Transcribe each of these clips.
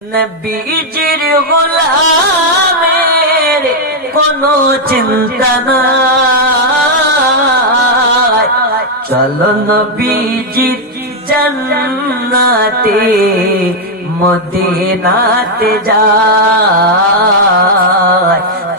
নবীজির গোলামের কোনো চিন্তা নাই, চলো নবীজির জান্নাতে মদিনাতে যায়,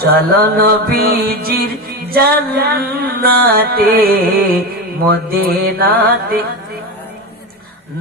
চলো নবীজির জান্নাতে মদিনাতে।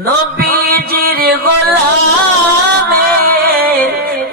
নবীজির গোলামের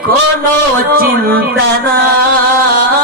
কোনো চিন্তা নাই,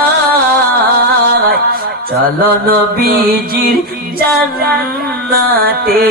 চলো নবীজির জান্নাতে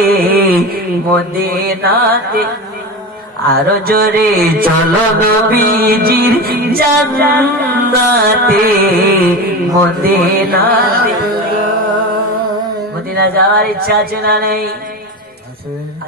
মদিনাতে। আরো জোরে চলো নবীজির জান্নাতে মদিনাতে। মদিনা যাওয়ার ইচ্ছা আছে না নেই?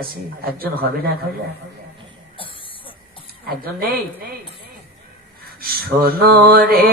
আসি, একজন হবে না খাজা? একজন নেই? শোনো রে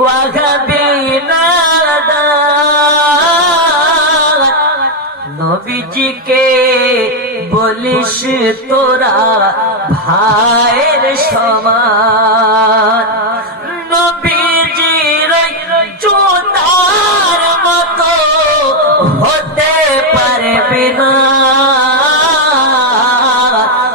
ওয়াগাবে নাদা, নবীজিকে বলিস তোরা ভাইয়ের সমান। নবীজির জোতার মতো হতে পারবে না।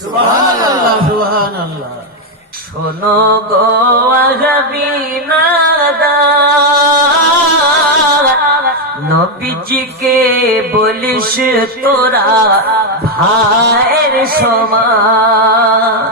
সুবহানাল্লাহ সুবহানাল্লাহ। শোনো গো আগাবিনাদা, নবীজিকে বলিস তোরা ভাইয়ের সমান।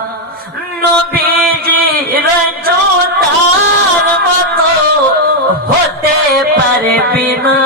নবীজির জোতার মতো হতে পারবি না।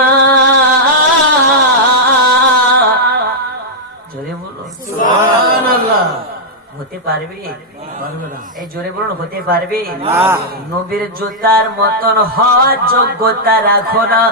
জোরে বলো সুবহানাল্লাহ। হতে পারবি? পারবে না। এই জোরে বলুন, হতে পারবি? নবীর জুতার মতন হওয়ার যোগ্যতা রাখো না।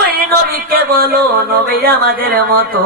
ওই নবীকে বলো নবী আমাদের মতো,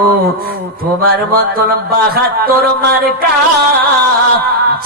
তোমার মতন ৭২ মার্কা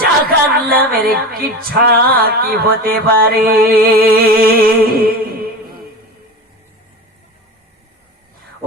জাহান্নামের কিচ্ছা কি হতে পারে?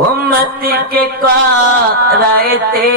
উম্মতকে করাইতে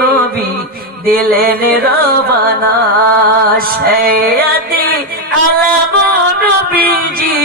নবী দিলেন রবানা, সৈয়দি আলম নবীজি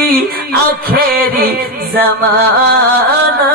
আখেরি জামানা।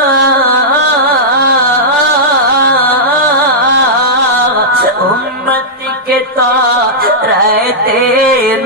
উম্মতকে করাইতে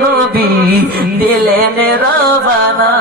নবী দিলেন রবানা,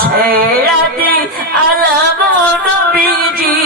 সৈয়দি আলম নবীজি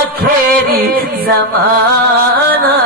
আখেরি জামানা।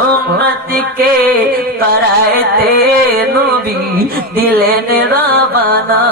উম্মতকে করাইতে নবী দিলেন রবানা,